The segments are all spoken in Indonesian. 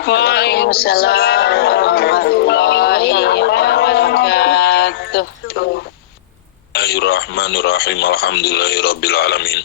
Waalaikumsalam warahmatullahi wabarakatuh. Bismillahirrahmanirrahim. Alhamdulillahirabbil alamin.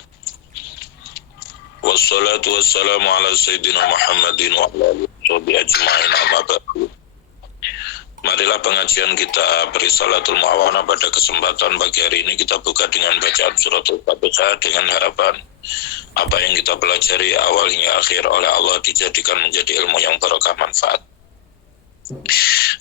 Wassalatu wassalamu ala sayyidina Muhammadin wa ala alihi washabihi ajma'in. Amma ba'du. Marilah pengajian kita Risalatul Mu'awana pada kesempatan pagi hari ini kita buka dengan bacaan suratul Fatihah dengan harapan apa yang kita pelajari awal hingga akhir oleh Allah dijadikan menjadi ilmu yang barokah manfaat.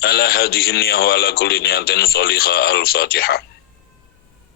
Ala hadhihi niyyah wa ala kulli niyatin sholihah. Al-Fatihah.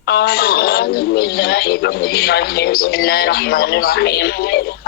Bismillahirrahmanirrahim.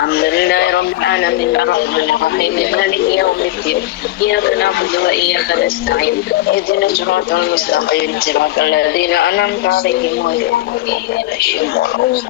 Alhamdulillahirabbil alamin arrahmanir rahim maliki yaumiddin. Iyyaka na'budu wa iyyaka nasta'in. Ihdinas siratal mustaqim siratal ladzina an'amta 'alaihim ghairil maghdubi 'alaihim waladdallin.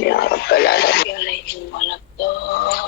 Ya rabbal alamin.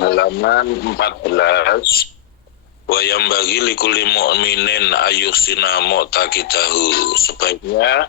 Halaman 14. Wa yambagi likulli mu'minin ayyuhsina mu'taqidahu. Sebaiknya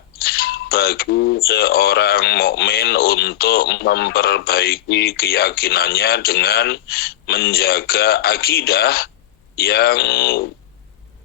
bagi seorang mukmin untuk memperbaiki keyakinannya dengan menjaga akidah yang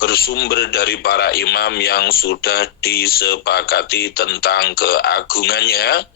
bersumber dari para imam yang sudah disepakati tentang keagungannya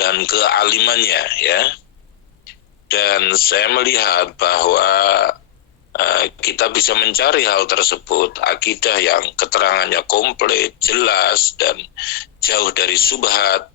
dan kealimannya, ya. Dan saya melihat bahwa kita bisa mencari hal tersebut, akidah yang keterangannya komplit, jelas, dan jauh dari subhat,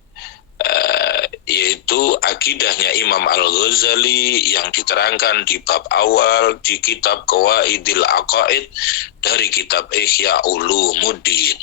yaitu akidahnya Imam Al-Ghazali yang diterangkan di bab awal di kitab Qawaidil Aqaid dari kitab Ihya Ulumuddin.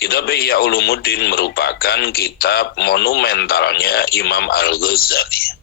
Kitab Ihya Ulumuddin merupakan kitab monumentalnya Imam Al-Ghazali.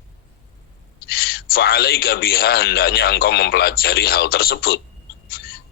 Fa'alaika biha, hendaknya engkau mempelajari hal tersebut.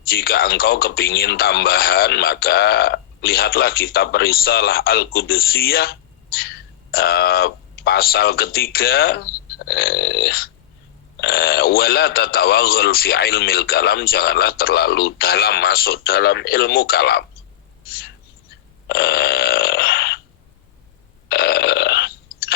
Jika engkau kepingin tambahan, maka lihatlah kitab Risalah Al-Qudusiyah pasal ketiga, wala tatawaghal fi ilmil kalam, janganlah terlalu dalam masuk dalam ilmu kalam.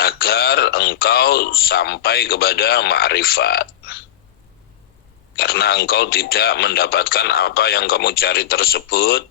Agar engkau sampai kepada ma'rifat, karena engkau tidak mendapatkan apa yang kamu cari tersebut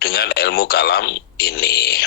dengan ilmu kalam ini.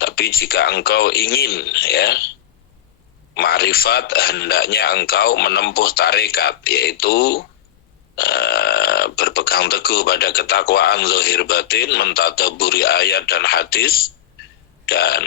Tapi jika engkau ingin, ya, ma'rifat, hendaknya engkau menempuh tarekat, yaitu berpegang teguh pada ketakwaan zahir batin, mentadaburi ayat dan hadis, dan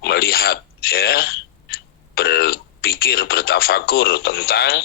melihat, ya, berpikir, bertafakur tentang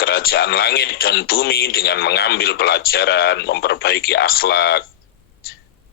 kerajaan langit dan bumi dengan mengambil pelajaran, memperbaiki akhlak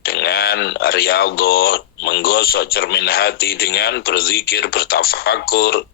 dengan riyadhah, menggosok cermin hati dengan berzikir, bertafakur,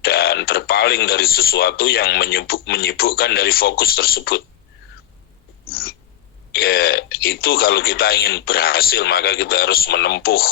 dan berpaling dari sesuatu yang menyibukkan dari fokus tersebut. Itu kalau kita ingin berhasil, maka kita harus menempuh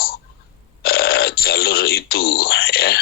jalur itu, ya.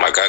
Maka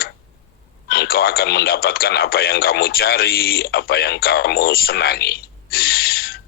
engkau akan mendapatkan apa yang kamu cari, apa yang kamu senangi.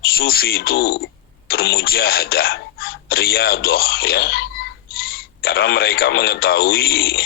Sufi itu bermujahadah, riyadhah, ya, karena mereka mengetahui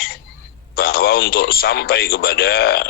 bahwa untuk sampai kepada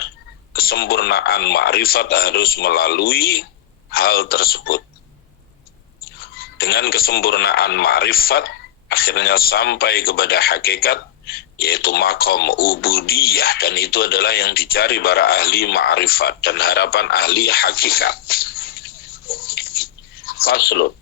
kesempurnaan ma'rifat harus melalui hal tersebut. Dengan kesempurnaan ma'rifat akhirnya sampai kepada hakikat, yaitu maqam ubudiyah, dan itu adalah yang dicari para ahli ma'rifat dan harapan ahli hakikat. Faslun.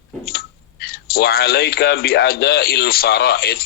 Wa 'alaika bi'ada'il fara'id,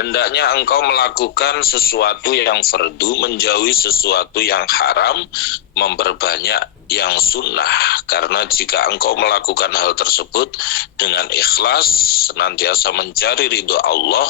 hendaknya engkau melakukan sesuatu yang fardu, menjauhi sesuatu yang haram, memperbanyak yang sunnah. Karena jika engkau melakukan hal tersebut dengan ikhlas, senantiasa mencari ridho Allah,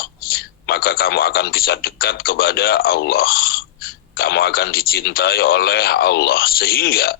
maka kamu akan bisa dekat kepada Allah, kamu akan dicintai oleh Allah, sehingga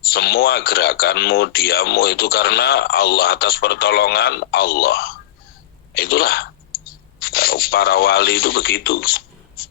semua gerakanmu, diammu itu karena Allah, atas pertolongan Allah. Itulah para wali itu begitu.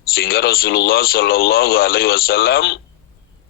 Sehingga Rasulullah Shallallahu Alaihi Wasallam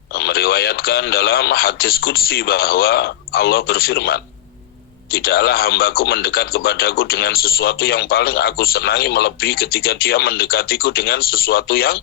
meriwayatkan dalam hadis qudsi bahwa Allah berfirman, Tidaklah hambaku mendekat kepadaku dengan sesuatu yang paling aku senangi melebihi ketika dia mendekatiku dengan sesuatu yang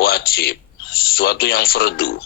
wajib, sesuatu yang fardu.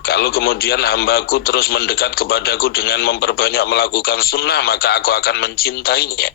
Kalau kemudian hambaku terus mendekat kepadaku dengan memperbanyak melakukan sunnah, maka aku akan mencintainya.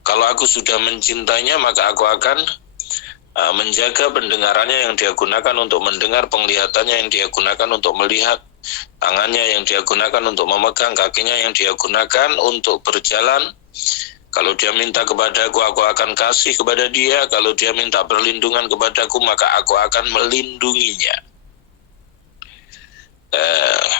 Kalau aku sudah mencintainya, maka aku akan menjaga pendengarannya yang dia gunakan untuk mendengar, penglihatannya yang dia gunakan untuk melihat, tangannya yang dia gunakan untuk memegang, kakinya yang dia gunakan untuk berjalan. Kalau dia minta kepadaku, aku akan kasih kepada dia. Kalau dia minta perlindungan kepadaku, maka aku akan melindunginya.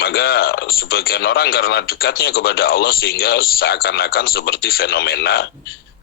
Maka sebagian orang karena dekatnya kepada Allah sehingga seakan-akan seperti fenomena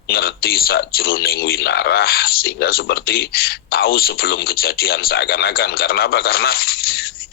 ngerti sakjroning winarah, sehingga seperti tahu sebelum kejadian seakan-akan. Karena apa? Karena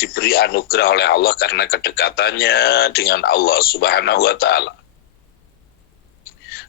diberi anugerah oleh Allah karena kedekatannya dengan Allah Subhanahu wa taala.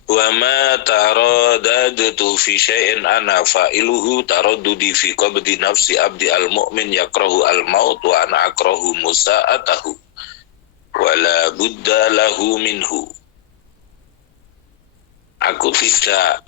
Wa ma taradadtu fi syai'in ana fa'iluhu taraddudi fi qabdi nafsi abdi al-mu'min yakrahu al-maut wa ana akrahu musa'atahu wa la budda lahu minhu. Aku tidak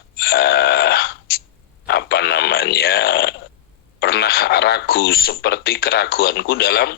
pernah ragu seperti keraguanku dalam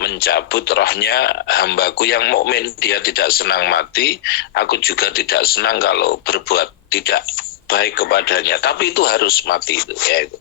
mencabut rohnya hambaku yang mukmin. Dia tidak senang mati, aku juga tidak senang kalau berbuat tidak baik kepadanya, tapi itu harus mati itu, ya itu.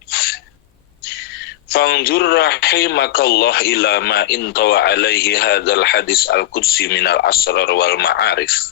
Fanzur rahimakallah ila ma intawa alaihi hadzal hadis al-qudsi minal asrar wal ma'arif.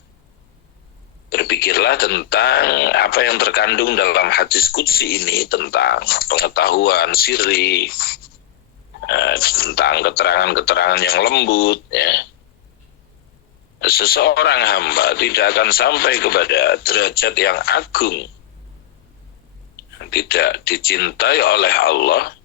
Berpikirlah tentang apa yang terkandung dalam hadis qudsi ini tentang pengetahuan sirri, tentang keterangan-keterangan yang lembut, ya. Seseorang hamba tidak akan sampai kepada derajat yang agung, tidak dicintai oleh Allah,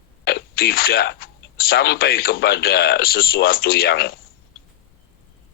tidak sampai kepada sesuatu yang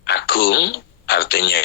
agung, artinya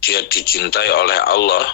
dia dicintai oleh Allah,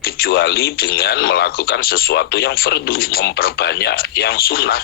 kecuali dengan melakukan sesuatu yang fardu, memperbanyak yang sunnah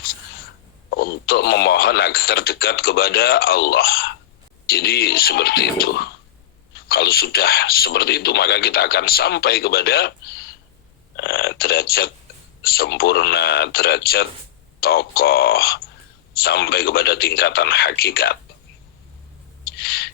untuk memohon agar dekat kepada Allah. Jadi seperti itu. Kalau sudah seperti itu, maka kita akan sampai kepada derajat sempurna, derajat tokoh, sampai kepada tingkatan hakikat.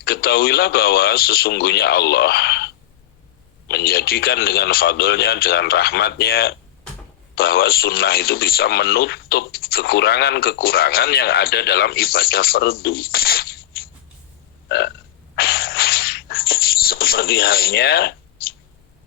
Ketahuilah bahwa sesungguhnya Allah menjadikan dengan fadlnya, dengan rahmatnya, bahwa sunnah itu bisa menutup kekurangan-kekurangan yang ada dalam ibadah fardu. Seperti halnya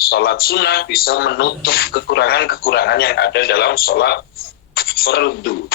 sholat sunnah bisa menutup kekurangan-kekurangan yang ada dalam sholat fardu.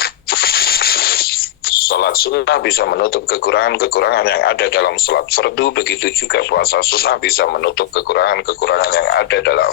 Sholat sunnah bisa menutup kekurangan-kekurangan yang ada dalam sholat fardu. Begitu juga puasa sunnah bisa menutup kekurangan-kekurangan yang ada dalam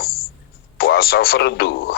puasa fardu.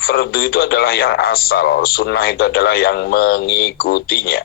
Fardu itu adalah yang asal, sunnah itu adalah yang mengikutinya.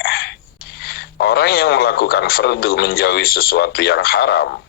Orang yang melakukan fardu menjauhi sesuatu yang haram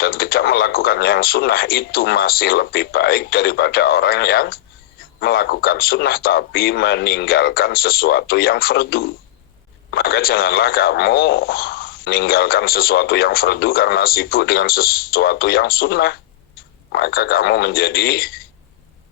dan tidak melakukan yang sunnah itu masih lebih baik daripada orang yang melakukan sunnah tapi meninggalkan sesuatu yang fardu. Maka janganlah kamu meninggalkan sesuatu yang fardu karena sibuk dengan sesuatu yang sunnah. Maka kamu menjadi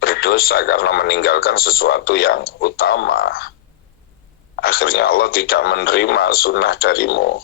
berdosa karena meninggalkan sesuatu yang utama. Akhirnya Allah tidak menerima sunnah darimu.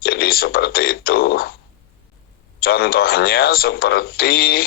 Jadi seperti itu. Contohnya seperti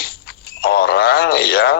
orang yang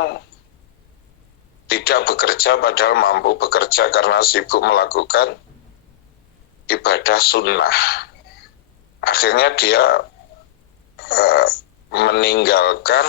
tidak bekerja padahal mampu bekerja karena sibuk melakukan ibadah sunnah. Akhirnya dia meninggalkan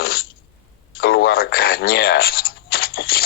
keluarganya.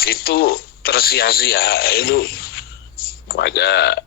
Itu tersia-sia, itu maka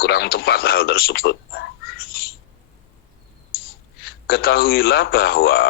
kurang tepat hal tersebut. Ketahuilah bahwa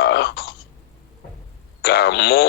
kamu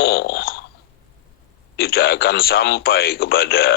tidak akan sampai kepada,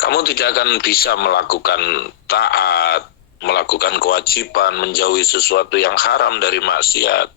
kamu tidak akan bisa melakukan taat, melakukan kewajiban, menjauhi sesuatu yang haram dari maksiat,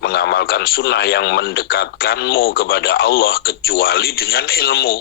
mengamalkan sunnah yang mendekatkanmu kepada Allah kecuali dengan ilmu.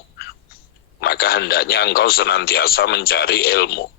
Maka hendaknya engkau senantiasa mencari ilmu.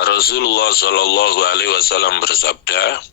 Rasulullah Shallallahu Alaihi Wasallam bersabda,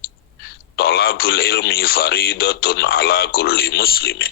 "Thalabul ilmi faridatun ala kulli muslimin."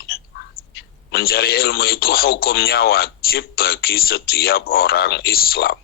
Mencari ilmu itu hukumnya wajib bagi setiap orang Islam.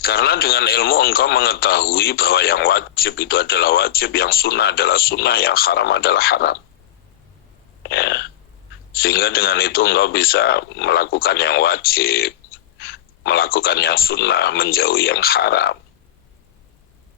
Karena dengan ilmu engkau mengetahui bahwa yang wajib itu adalah wajib, yang sunnah adalah sunnah, yang haram adalah haram. Ya. Sehingga dengan itu engkau bisa melakukan yang wajib, melakukan yang sunnah, menjauhi yang haram.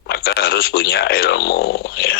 Maka harus punya ilmu, ya.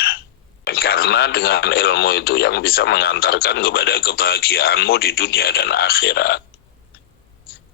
Karena dengan ilmu itu yang bisa mengantarkan kepada kebahagiaanmu di dunia dan akhirat.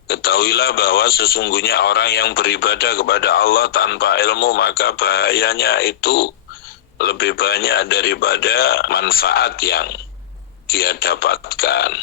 Ketahuilah bahwa sesungguhnya orang yang beribadah kepada Allah tanpa ilmu, maka bahayanya itu lebih banyak daripada manfaat yang dia dapatkan.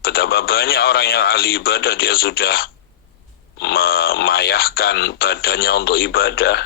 Betapa banyak orang yang ahli ibadah, dia sudah memayahkan badannya untuk ibadah,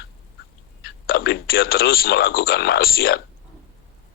tapi dia terus melakukan maksiat.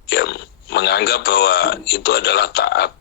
Dia menganggap bahwa itu adalah taat,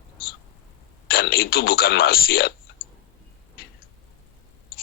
dan itu bukan maksiat.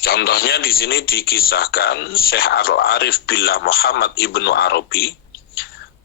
Contohnya di sini dikisahkan Syekh Al-Arif Billah Muhammad Ibnu Arabi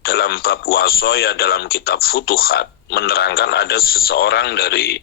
dalam bab wasoya dalam kitab Futuhat menerangkan ada seseorang dari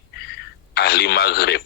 ahli Maghrib.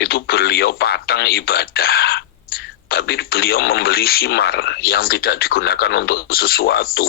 Itu beliau patang ibadah, tapi beliau membeli khimar yang tidak digunakan untuk sesuatu.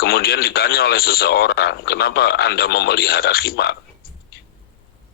Kemudian ditanya oleh seseorang, "Kenapa Anda memelihara khimar?"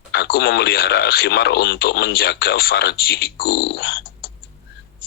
"Aku memelihara khimar untuk menjaga farjiku."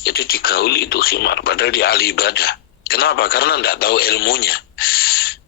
Jadi digauli itu khimar, padahal dia ahli ibadah. Kenapa? Karena tidak tahu ilmunya.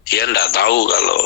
Dia tidak tahu kalau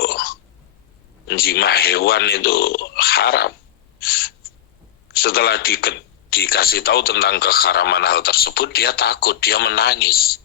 menjima hewan itu haram. Setelah dikasih tahu tentang keharaman hal tersebut, dia takut, dia menangis.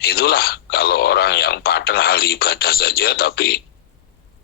Itulah kalau orang yang padang ahli ibadah saja tapi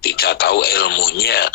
tidak tahu ilmunya.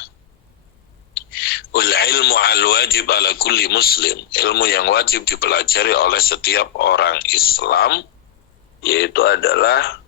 Wal ilmu al wajib ala kulli muslim. Ilmu yang wajib dipelajari oleh setiap orang Islam, yaitu adalah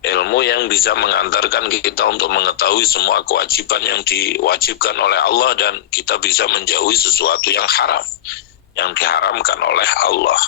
ilmu yang bisa mengantarkan kita untuk mengetahui semua kewajiban yang diwajibkan oleh Allah, dan kita bisa menjauhi sesuatu yang haram, yang diharamkan oleh Allah.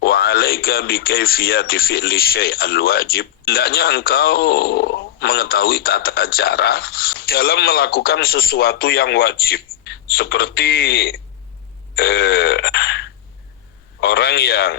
Wa alaika bi kaifiyati fi'li syai'al wajib. Hendaknya engkau mengetahui tata cara dalam melakukan sesuatu yang wajib. Seperti orang yang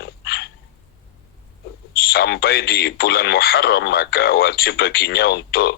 sampai di bulan Muharram, maka wajib baginya untuk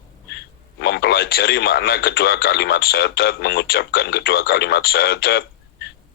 mempelajari makna kedua kalimat syahadat, mengucapkan kedua kalimat syahadat,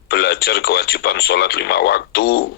belajar kewajiban sholat 5 waktu,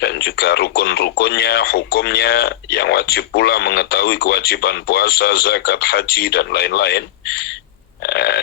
dan juga rukun-rukunnya, hukumnya. Yang wajib pula mengetahui kewajiban puasa, zakat, haji, dan lain-lain.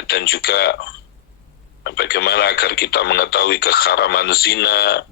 Dan juga bagaimana agar kita mengetahui keharaman zina,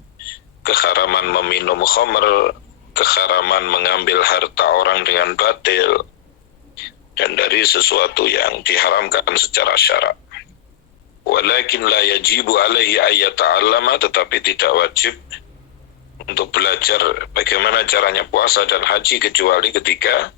keharaman meminum khamr, keharaman mengambil harta orang dengan batil, dan dari sesuatu yang diharamkan secara syarak. Walakin la yajibu alaihi ayyata'allama, tetapi tidak wajib untuk belajar bagaimana caranya puasa dan haji kecuali ketika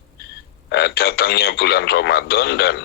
datangnya bulan Ramadan dan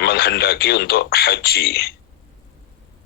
menghendaki untuk haji,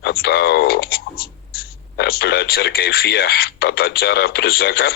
atau belajar kaifiyah tata cara berzakat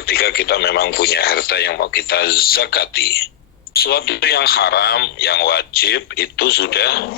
ketika kita memang punya harta yang mau kita zakati. Suatu yang haram, yang wajib itu sudah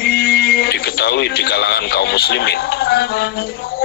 diketahui di kalangan kaum muslimin,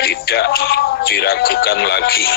tidak diragukan lagi.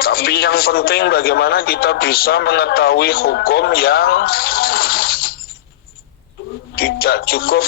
Tapi yang penting bagaimana kita bisa mengetahui hukum yang tidak cukup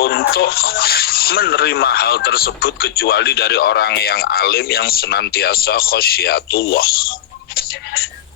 untuk menerima hal tersebut kecuali dari orang yang alim yang senantiasa khasyatullah,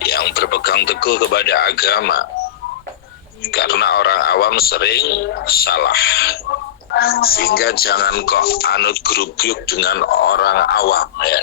yang berpegang teguh kepada agama. Karena orang awam sering salah, sehingga jangan kok anut grup-grup dengan orang awam, ya.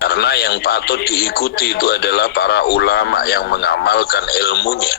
Karena yang patut diikuti itu adalah para ulama yang mengamalkan ilmunya.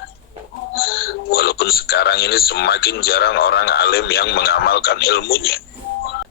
Walaupun sekarang ini semakin jarang orang alim yang mengamalkan ilmunya.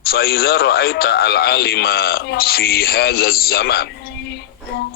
Fa idza ra'aita al-alima fi hadzal zaman,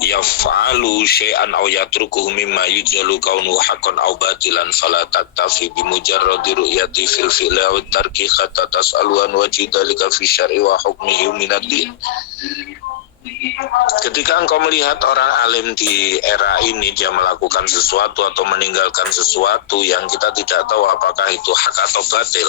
yaf'alu syai'an aw yatrukuhu mimma yujalu kaunuhu haqqan aw batilan fala tattafi bi mujarradi ru'yati fil fi'li aw tarki hatta tas'alu an wajhi dzalika fi syar'i wa hukmihi min ad-din. Ketika engkau melihat orang alim di era ini dia melakukan sesuatu atau meninggalkan sesuatu yang kita tidak tahu apakah itu hak atau batil,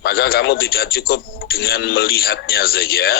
maka kamu tidak cukup dengan melihatnya saja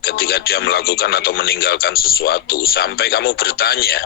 ketika dia melakukan atau meninggalkan sesuatu, sampai kamu bertanya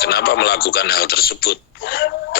kenapa melakukan hal tersebut,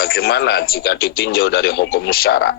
bagaimana jika ditinjau dari hukum syara,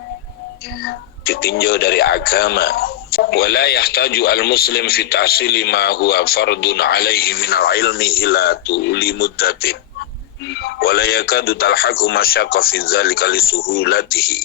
ditinjau dari agama. Wala yahtaju al-muslim fi tahsili ma huwa fardun alaihi min al-ilmi ila tuli muddatin wala yakadu talhaqu masyaqqa fi dzalika li suhulatihi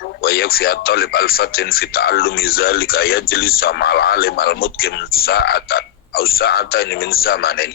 wa yakfi at-talib al-fatin fi ta'allumi dzalika yajlisa ma'al alim al-mutqin sa'atan aw sa'atan min zamanin.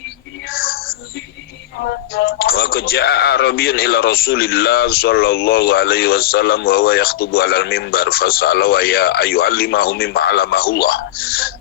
Wa qad jaa'a Arabiyyun ila Rasulillah sallallahu alaihi wasallam wa huwa yakhutubu 'alal mimbar fasala wa ya ayyu'allimahu mimma 'allamahu Allah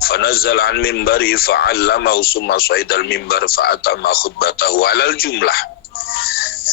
fanazzala 'an mimbari fa'allamahu summa sa'idal mimbar fa'atama khutbatahu 'alal jumlah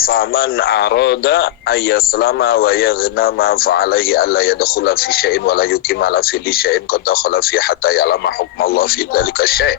faman arada ayyaslama wa yaghnama fa'alaihi alla yadkhula fi syai'in wa la yuqima la fi syai'in qad dakhala fi hatta ya'lama hukmallah fi dzalika syai'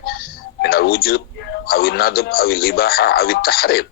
min al-wujub awil nadb awil ibaha awil tahrim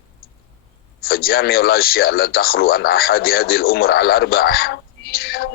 fajami'ul asya' la takhlu an ahadi hadhil umur al-arba'ah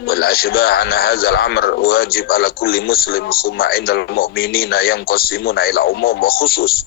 wal ashbah an hadzal amr wajib ala kulli muslim summa indal mu'minina yanqasimuna ila umum wa khusus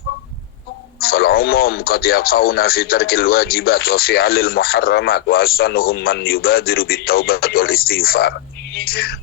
fal umum qad yaqauna fi tarkil wajibat wa fi'lil muharramat wa asanuhum man yubadiru bit taubat wal istighfar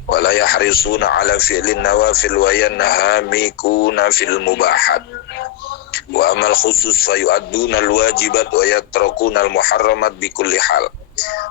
wala yahrisuna ala fi'lin nawafil wa yanhamikuna fil mubahat wa amal khusus fayu'adduna al-wajibat wa yatrakuna al-muharramat bikulli hal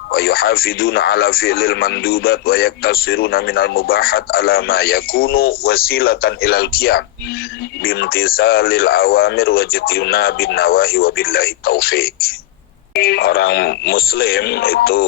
wa yuhafiduna ala fi'lil mandubat wa yaktasiruna minal mubahat ala ma yakunu wasilatan ilal qiyam bimtisalil awamir wa jatina bin nawahi wa billahi taufiq. Orang muslim itu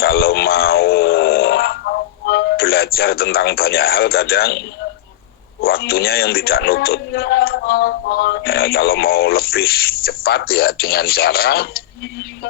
kalau mau belajar tentang banyak hal kadang waktunya yang tidak nutut. Kalau mau lebih cepat ya dengan cara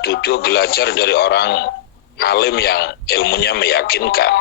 duduk belajar dari orang alim yang ilmunya meyakinkan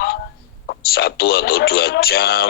1 atau 2 jam.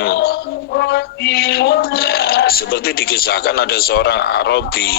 Seperti dikisahkan ada seorang Arabi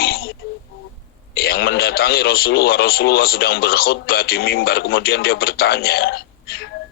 yang mendatangi Rasulullah sedang berkhutbah di mimbar, kemudian dia bertanya,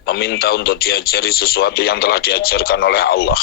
meminta untuk diajari sesuatu yang telah diajarkan oleh Allah.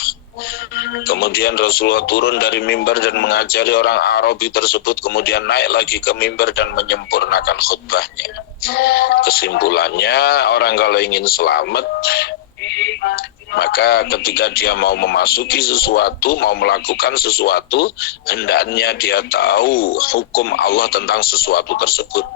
Kemudian Rasulullah turun dari mimbar dan mengajari orang Arabi tersebut, kemudian naik lagi ke mimbar dan menyempurnakan khutbahnya. Kesimpulannya, orang kalau ingin selamat, maka ketika dia mau memasuki sesuatu, mau melakukan sesuatu, hendaknya dia tahu hukum Allah tentang sesuatu tersebut.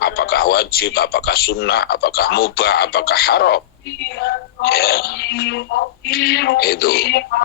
Apakah wajib, apakah sunnah, apakah mubah, apakah haram. Ya, itu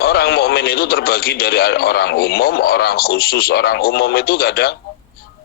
orang mukmin itu terbagi dari orang umum, orang khusus. Orang umum itu kadang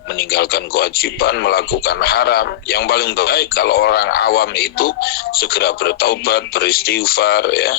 meninggalkan kewajiban, melakukan haram. Yang paling baik kalau orang awam itu segera bertaubat, beristighfar, ya.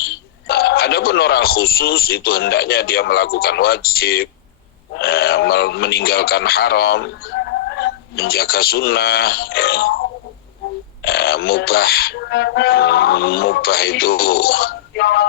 Adapun orang khusus itu hendaknya dia melakukan wajib, meninggalkan haram, menjaga sunnah, ya. Mubah itu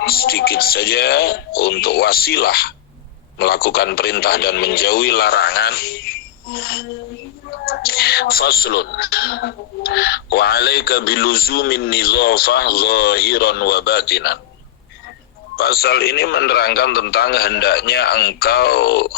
sedikit saja untuk wasilah melakukan perintah dan menjauhi larangan. Faslun wa 'alaika biluzumin nizafah zahiran wa batinan. Pasal ini menerangkan tentang hendaknya engkau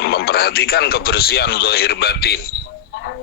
memperhatikan kebersihan zahir batin,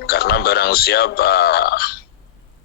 karena barang siapa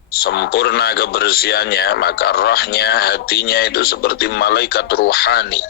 sempurna kebersihannya maka rohnya, hatinya itu seperti malaikat ruhani,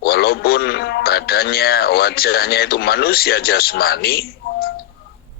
walaupun badannya, wajahnya itu manusia jasmani.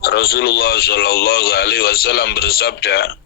Rasulullah Shallallahu Alaihi Wasallam bersabda,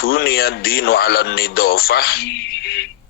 "Buniyad dinu 'alan nidofah."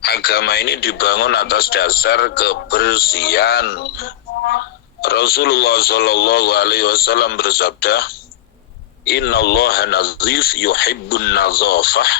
Agama ini dibangun atas dasar kebersihan. Rasulullah Shallallahu Alaihi Wasallam bersabda, Innallaha nazif yuhibbun nazafah.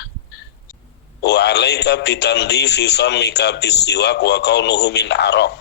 Wa 'alaika bitandifi famika bisiwak wa kaunuhu min araq.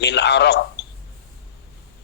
Min araq.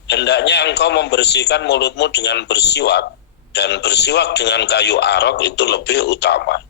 Hendaknya engkau membersihkan mulutmu dengan bersiwak, dan bersiwak dengan kayu araq itu lebih utama.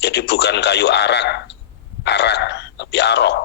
Jadi bukan kayu arak, tapi araq.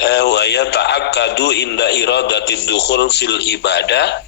Wa yata'akkadu inda iradatid dukhul fil ibadah,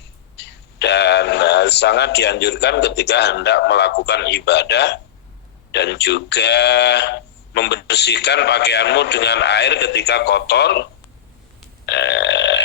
dan sangat dianjurkan ketika hendak melakukan ibadah, dan juga membersihkan pakaianmu dengan air ketika kotor.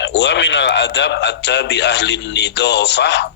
Wa minal adab at-tabi ahlin nidofah,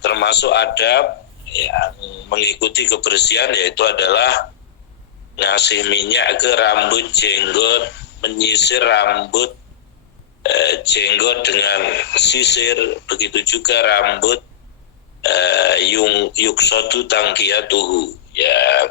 termasuk adab yang mengikuti kebersihan, yaitu adalah ngasih minyak ke rambut jenggot, menyisir rambut jenggot dengan sisir, begitu juga rambut yuksodu tangkiyatuhu, ya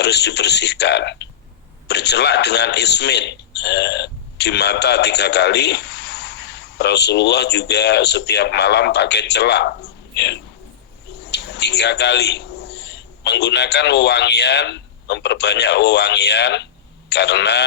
harus dibersihkan. Bercelak dengan ismit di mata 3 kali. Rasulullah juga setiap malam pakai celak, ya, 3 kali. Menggunakan wewangian, memperbanyak wewangian, karena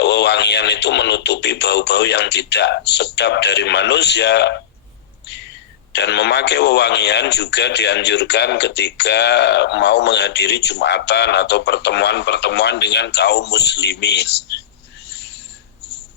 wewangian itu menutupi bau-bau yang tidak sedap dari manusia. Dan memakai wewangian juga dianjurkan ketika mau menghadiri Jumatan atau pertemuan-pertemuan dengan kaum muslimin.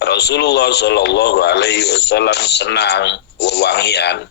Rasulullah Shallallahu Alaihi Wasallam senang wewangian,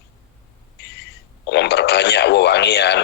memperbanyak wewangian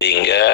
sehingga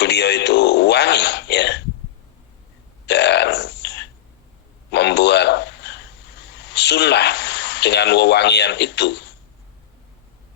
beliau itu wangi, ya, dan membuat sunnah dengan wewangian itu.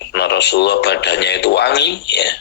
Karena Rasulullah badannya itu wangi, ya,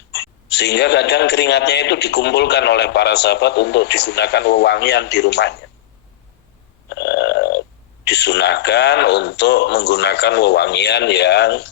sehingga kadang keringatnya itu dikumpulkan oleh para sahabat untuk digunakan wewangian di rumahnya. Disunahkan untuk menggunakan wewangian yang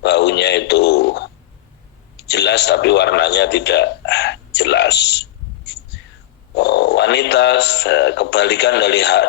baunya itu jelas tapi warnanya tidak jelas. Wanita kebalikan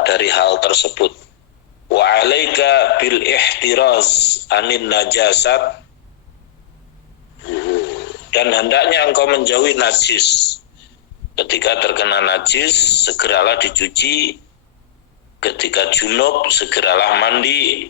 dari hal tersebut. Wa 'alaika bil ihtiraz anin najasat, dan hendaknya engkau menjauhi najis. Ketika terkena najis, segeralah dicuci. Ketika junub, segeralah mandi.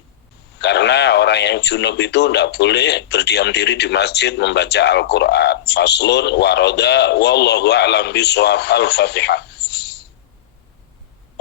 Karena orang yang junub itu tidak boleh berdiam diri di masjid membaca Al-Quran. Faslun waroda wallahu a'lam bishawab. Al-Fatihah.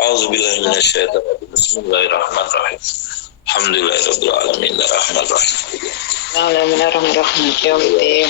A'udzubillahi minasyaitonir rajim. Bismillahirrahmanirrahim. Alhamdulillahirabbil alamin arrahmanirrahim. Bismillahirrahmanirrahim. Yaumiddin.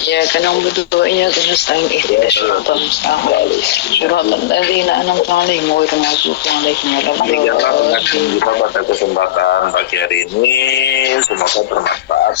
Iyyaka na'budu wa iyyaka nasta'in. Ihdinas siratal mustaqim. Siratal ladzina an'amta 'alaihim ghairil maghdubi alaihim waladdallin. Kita pada kesempatan pagi hari ini semoga bermanfaat.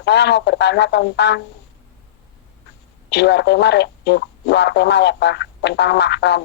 Saya mau bertanya tentang di luar tema ya Pak, tentang mahram.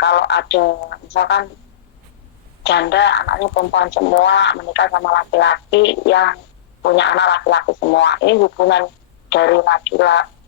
Kalau ada misalkan janda anaknya perempuan semua menikah sama laki-laki yang punya anak laki-laki semua, ini hubungan dari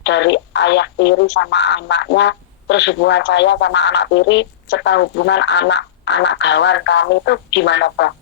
dari ayah tiri sama anaknya, terus hubungan saya sama anak tiri serta hubungan anak gawan kami itu gimana Pak?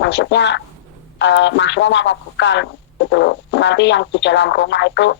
Maksudnya mahram apa bukan gitu, nanti yang di dalam rumah itu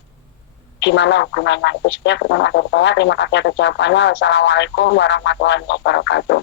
gimana hubungannya? Itu sekian pertanyaan dari saya. Terima kasih atas jawabannya. Wassalamualaikum warahmatullahi wabarakatuh.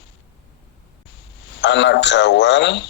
Anak gawan,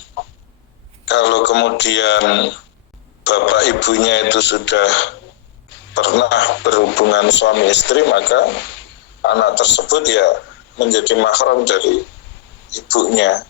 kalau kemudian bapak ibunya itu sudah pernah berhubungan suami istri, maka anak tersebut ya menjadi mahram dari ibunya.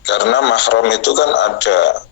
Karena mahram itu kan ada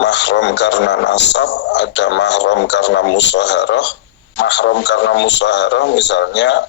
mahram karena nasab, ada mahram karena musyawarah. Mahram karena musyawarah misalnya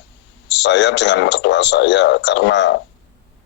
saya dengan mertua saya, karena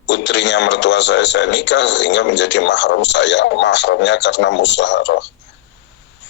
putrinya mertua saya nikah sehingga menjadi mahram saya. Mahramnya karena musyawarah.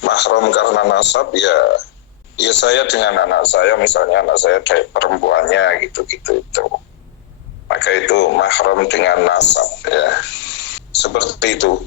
Mahram karena nasab ya saya dengan anak saya, misalnya anak saya dari perempuannya gitu-gitu itu. Maka itu mahram dengan nasab ya. Seperti itu.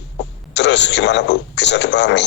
Terus gimana Bu? Bisa dipahami?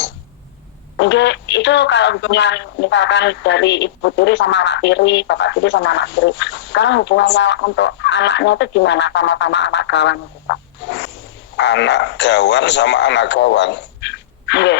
Oke, itu kalau hubungan misalkan dari ibu tiri sama anak tiri, bapak tiri sama anak tiri. Sekarang hubungannya untuk anaknya itu gimana sama-sama anak kawan itu Pak? Anak gawan sama anak kawan. Oke.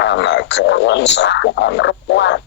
Anak gawan sama anak perempuan.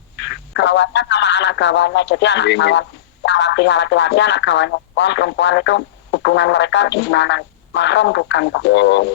Gawannya sama anak gawannya. Jadi anak Iya. gawan yang lakinya laki-laki, anak gawannya perempuan itu hubungan mereka gimana? Mahram bukan, Pak? Oh.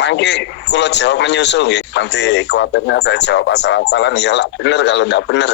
Mangke kalau jawab menyusul ya. Nanti khawatirnya saya jawab asal-asalan, ya lah bener, kalau enggak bener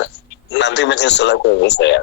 nanti menyusul aja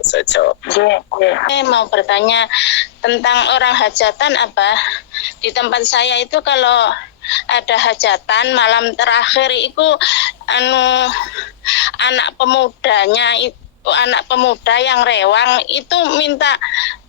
saya jawab. Iya. Saya mau bertanya tentang orang hajatan, Abah. Di tempat saya itu kalau ada hajatan malam terakhir itu anak pemuda yang rewang itu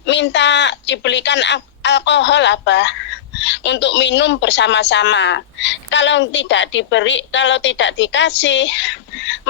minta dibelikan alkohol, Abah, untuk minum bersama-sama. Kalau tidak dikasih,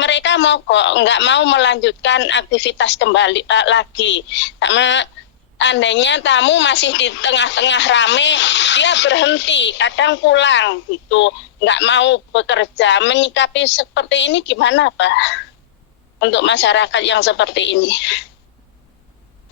mereka nggak mau melanjutkan aktivitas kembali lagi. Andainya tamu masih di tengah-tengah rame, dia berhenti, kadang pulang gitu, nggak mau bekerja. Menyikapi seperti ini gimana, Pak? Untuk masyarakat yang seperti ini.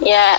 Ya,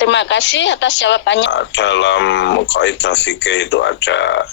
terima kasih atas jawabannya. Dalam kaidah fikih itu ada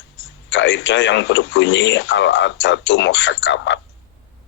kaidah yang berbunyi al-adatu muhakamat.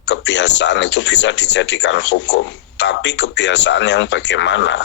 Kebiasaan itu bisa dijadikan hukum, tapi kebiasaan yang bagaimana?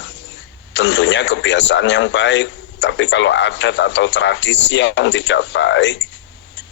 Tentunya kebiasaan yang baik, tapi kalau adat atau tradisi yang tidak baik,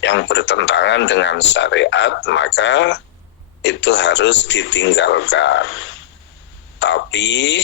yang bertentangan dengan syariat, maka itu harus ditinggalkan. Tapi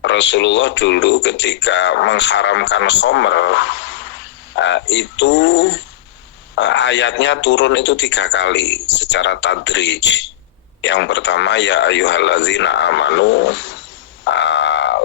Rasulullah dulu ketika mengharamkan khamr, itu ayatnya turun itu 3 kali secara tadrij. Yang pertama, ya ayyuhallazina amanu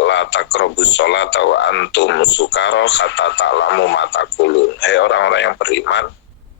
la taqrabus sholata wa antum sukara hatta ta'lamu ma taqulun. Hai orang-orang yang beriman,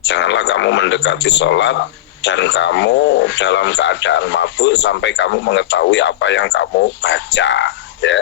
janganlah kamu mendekati sholat dan kamu dalam keadaan mabuk sampai kamu mengetahui apa yang kamu baca, ya.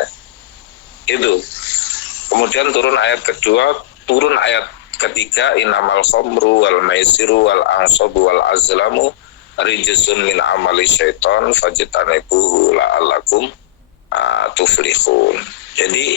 Itu. Kemudian turun ayat kedua, turun ayat ketiga, innamal khamru wal maisiru wal ansabu wal azlamu rijsun min amali syaiton fajtanibuhu la'allakum tuflihun. Jadi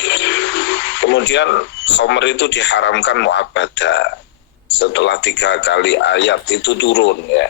kemudian khamr itu diharamkan mu'abbadah setelah 3 kali ayat itu turun, ya.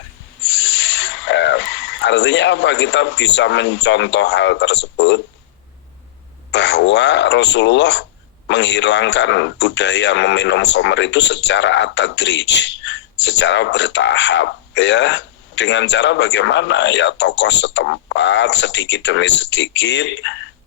Artinya apa? Kita bisa mencontoh hal tersebut bahwa Rasulullah menghilangkan budaya meminum khamr itu secara at-tadrij, secara bertahap, ya. Dengan cara bagaimana? Ya, tokoh setempat sedikit demi sedikit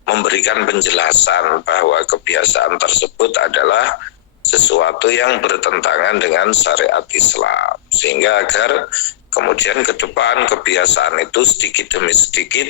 memberikan penjelasan bahwa kebiasaan tersebut adalah sesuatu yang bertentangan dengan syariat Islam, sehingga agar kemudian ke depan kebiasaan itu sedikit demi sedikit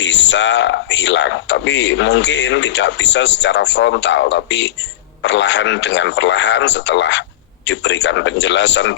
bisa hilang. Tapi mungkin tidak bisa secara frontal, tapi perlahan dengan perlahan setelah diberikan penjelasan,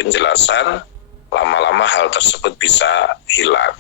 lama-lama hal tersebut bisa hilang.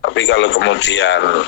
Tapi kalau kemudian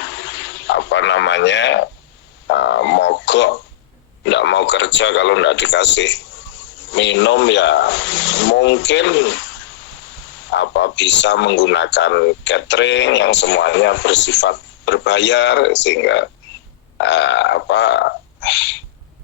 mogok, tidak mau kerja kalau tidak dikasih minum, ya mungkin bisa menggunakan catering yang semuanya bersifat berbayar, sehingga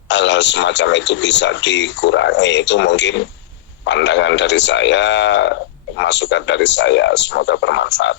hal-hal semacam itu bisa dikurangi. Itu mungkin pandangan dari saya, masukan dari saya, semoga bermanfaat.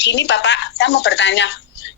Gini Bapak, saya mau bertanya,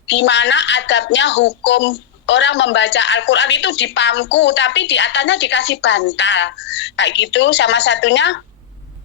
gimana adabnya hukum orang membaca Al-Quran itu di pangku, tapi di atasnya dikasih bantal, kayak gitu. Sama satunya,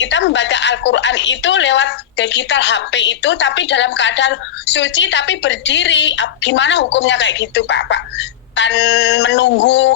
kita membaca Al-Quran itu lewat digital HP itu, tapi dalam keadaan suci, tapi berdiri. Gimana hukumnya kayak gitu Pak? Kan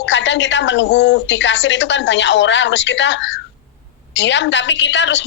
kadang kita menunggu di kasir itu kan banyak orang, terus kita diam, tapi kita harus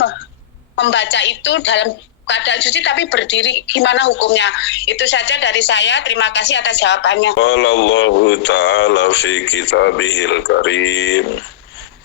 membaca itu dalam keadaan suci tapi berdiri. Gimana hukumnya? Itu saja dari saya. Terima kasih atas jawabannya. Wallahu ta'ala fi kitabihil karim,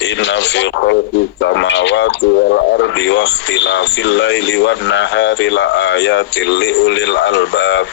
inna fi khalqis samawati wal ardi wa ikhtilafil laili wan nahari la ayatil liulil albab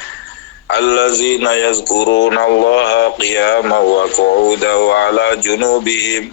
allazina yazkuruna Allaha qiyaman wa qu'udan wa ala junubihim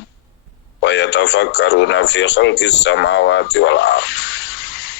wa yatafakkaruna fi khalqis samawati wal ard.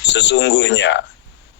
Sesungguhnya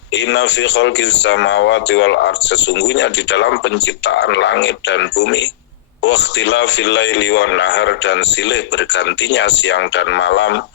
inna fi khalqis samawati wal ard, sesungguhnya di dalam penciptaan langit dan bumi, wa ikhtilafil laili wan nahar, dan silih bergantinya siang dan malam,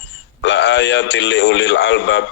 la ayatil liulil albab,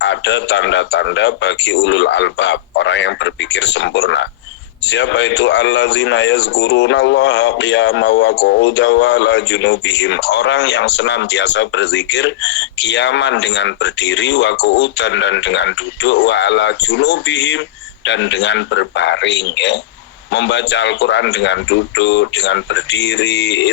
ada tanda-tanda bagi ulul albab, orang yang berpikir sempurna. Siapa itu? Alladzina yazkurunallaha qiyaman wa qu'udan wa ala junubihim, orang yang senantiasa berzikir qiyaman dengan berdiri, wa qu'udan dan dengan duduk, wa ala junubihim dan dengan berbaring, ya. Membaca Al-Quran dengan duduk, dengan berdiri,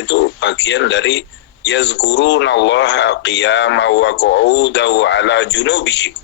itu bagian dari yazkurunallaha qiyaman wa qu'udan wa ala junubihim,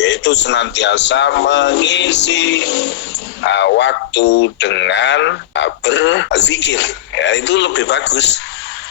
yaitu senantiasa mengisi waktu dengan berzikir, ya, itu lebih bagus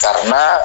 karena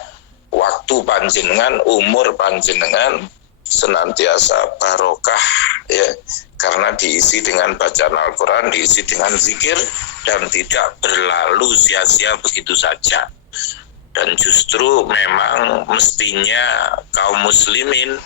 waktu panjenengan, umur panjenengan senantiasa barokah, ya, karena diisi dengan bacaan Al-Quran, diisi dengan zikir dan tidak berlalu sia-sia begitu saja. Dan justru memang mestinya kaum muslimin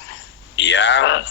yang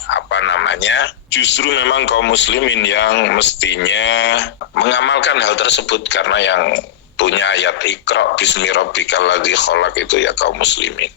justru memang kaum muslimin yang mestinya mengamalkan hal tersebut, karena yang punya ayat Iqra bismi rabbikal ladzi khalaq itu ya kaum muslimin.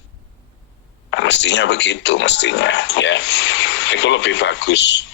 Mestinya begitu, mestinya, ya. Itu lebih bagus.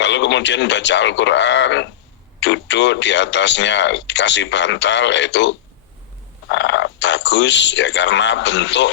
Kalau kemudian baca Al-Quran, duduk di atasnya kasih bantal, itu bagus, ya, karena bentuk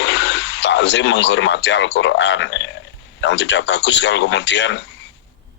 takzim menghormati Al-Quran, ya. Yang tidak bagus kalau kemudian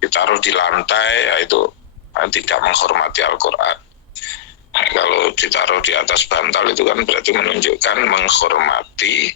ditaruh di lantai, ya, itu tidak menghormati Al-Quran. Nah, kalau ditaruh di atas bantal itu kan berarti menunjukkan menghormati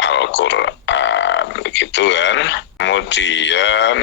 Al-Quran, begitu kan. Kemudian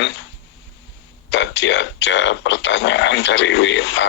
tadi ada pertanyaan dari WA.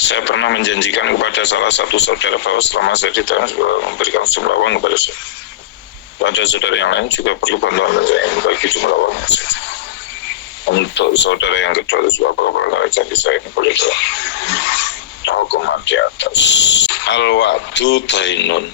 Saya pernah menjanjikan kepada salah satu saudara bahwa selama saya di tangan memberikan sejumlah uang kepada saudara yang lain juga perlu bantuan saya bagi jumlah uangnya saja. Untuk saudara yang kedua itu apakah perkara janji saya ini boleh hukum di atas. Al-wa'du dainun,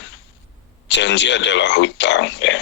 janji adalah hutang, ya.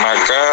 Maka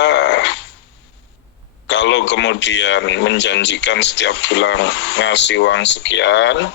kalau kemudian menjanjikan setiap bulan ngasih uang sekian,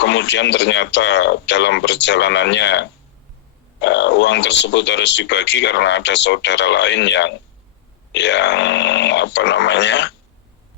kemudian ternyata dalam perjalanannya uang tersebut harus dibagi karena ada saudara lain yang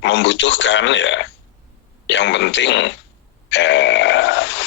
membutuhkan, ya. Yang penting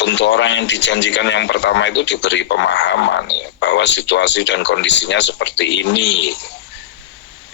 untuk orang yang dijanjikan yang pertama itu diberi pemahaman, ya, bahwa situasi dan kondisinya seperti ini.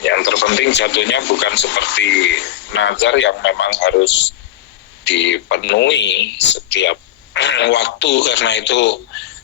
Yang terpenting jatuhnya bukan seperti nazar yang memang harus dipenuhi setiap waktu, karena itu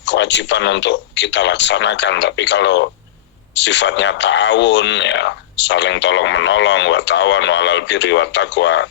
kewajiban untuk kita laksanakan. Tapi kalau sifatnya ta'awun, ya, saling tolong menolong, wa ta'awanu 'alal birri wat taqwa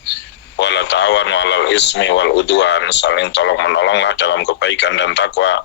wa la ta'awanu 'alal ismi wal udwan, saling tolong menolonglah dalam kebaikan dan takwa,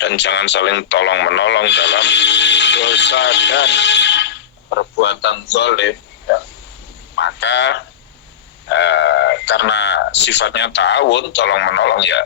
dan jangan saling tolong menolong dalam dosa dan perbuatan zalim, ya. Maka karena sifatnya ta'awun, tolong menolong, ya,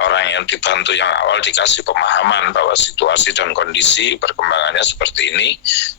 orang yang dibantu yang awal dikasih pemahaman bahwa situasi dan kondisi perkembangannya seperti ini,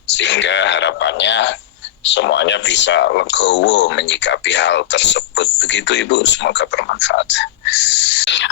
sehingga harapannya semuanya bisa legowo menyikapi hal tersebut. Begitu Ibu, semoga bermanfaat.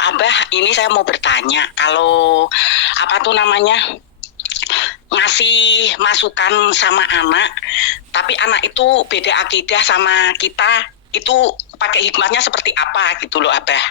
Abah, ini saya mau bertanya, kalau ngasih masukan sama anak, tapi anak itu beda akidah sama kita, itu pakai hikmahnya seperti apa gitu loh Abah.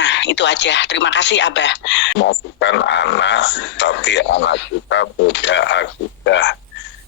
Nah, itu aja. Terima kasih, Abah. Masukan anak, tapi anak kita beda akidah.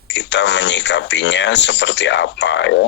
Kita menyikapinya seperti apa, ya?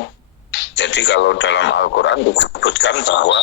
Jadi kalau dalam Al-Quran disebutkan bahwa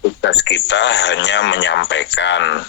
tugas kita hanya menyampaikan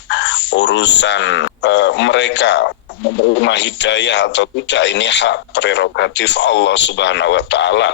urusan mereka menerima hidayah atau tidak, ini hak prerogatif Allah Subhanahu wa Ta'ala.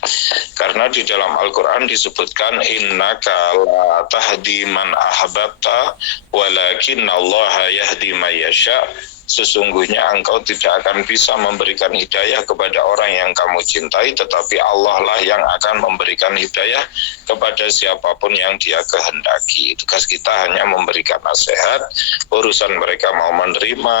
Karena di dalam Al-Quran disebutkan innaka la tahdi man ahbabta walakinallaha yahdi man yasha. Sesungguhnya engkau tidak akan bisa memberikan hidayah kepada orang yang kamu cintai, tetapi Allah lah yang akan memberikan hidayah kepada siapapun yang Dia kehendaki. Tugas kita hanya memberikan nasihat, urusan mereka mau menerima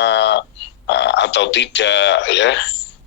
atau tidak, ya,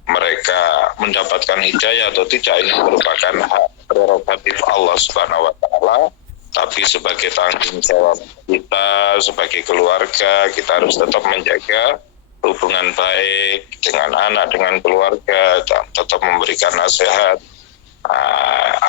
mereka mendapatkan hidayah atau tidak, ini merupakan hak prerogatif Allah Subhanahu wa Ta'ala. Tapi sebagai tanggung jawab kita sebagai keluarga, kita harus tetap menjaga hubungan baik dengan anak, dengan keluarga, dan tetap memberikan nasihat.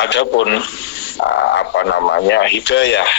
Adapun hidayah,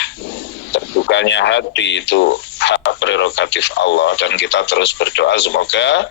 terbukanya hati itu hak prerogatif Allah, dan kita terus berdoa semoga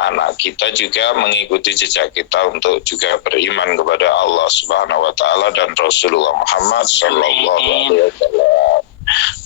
anak kita juga mengikuti jejak kita untuk juga beriman kepada Allah Subhanahu wa taala dan Rasulullah Muhammad sallallahu alaihi wasallam.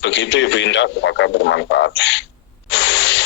Begitu Ibu Indah, semoga bermanfaat.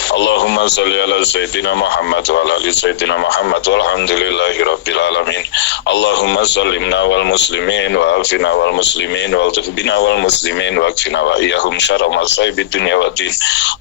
Allahumma salli ala Sayyidina Muhammad wa ala ali Sayyidina Muhammad walhamdulillahi rabbil alamin. Allahumma sallimna wal muslimin wa afina wal muslimin wa altufbina wal muslimin wa akfina wa iyahum syarra masaibid dunya wa din.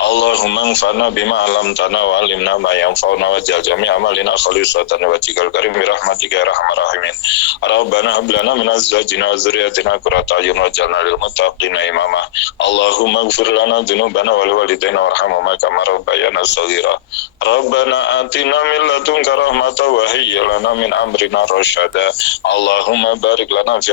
Allahumma anfa'na bima alamtana wa alimna ma yanfa'una wa jal jami' amalina khalisatan wa jikal karim birahmatika ya rahman rahimin. Rabbana hab lana min azwajina wa zurriyyatina qurrata a'yun waj'alna lil muttaqina imama. Allahumma ighfir lana dhunubana wa liwalidayna warhamhuma kama rabbayana shaghira. Rabbana atina min ladunka rahmatan wa hayyi lana min amrina rasyada. Allahumma barik lana fi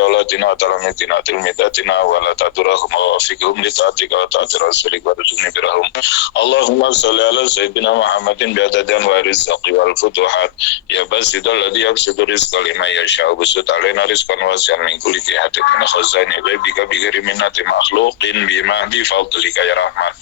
auladina wa talamitina tilmidatina wa la tadurahum wa fiqhum li ta'atika wa ta'ati rasulika wa rujuni birahum. Allahumma salli ala Sayyidina Muhammadin bi'adadan wa rizqi wal futuhat. Ya basidul ladhi yabsidu rizqa liman yasha'u busut alaina rizqan wasi'an min kulli jihatin min khazani ghaibika bighairi minnati makhluqin bimahdi fadlika ya rahman.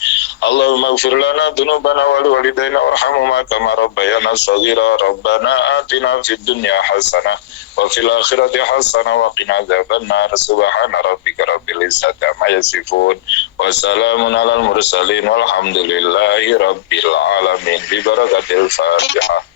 Allahumma ighfir lana dhunubana wa liwalidayna warhamhuma kama rabbayana shaghira. Rabbana atina fid dunya hasanah wa fil akhirati hasanah wa qina adzabannar. Subhana rabbika rabbil izzati amma yasifun wa salamun alal mursalin walhamdulillahi rabbil alamin. Bi barakatil Fatihah.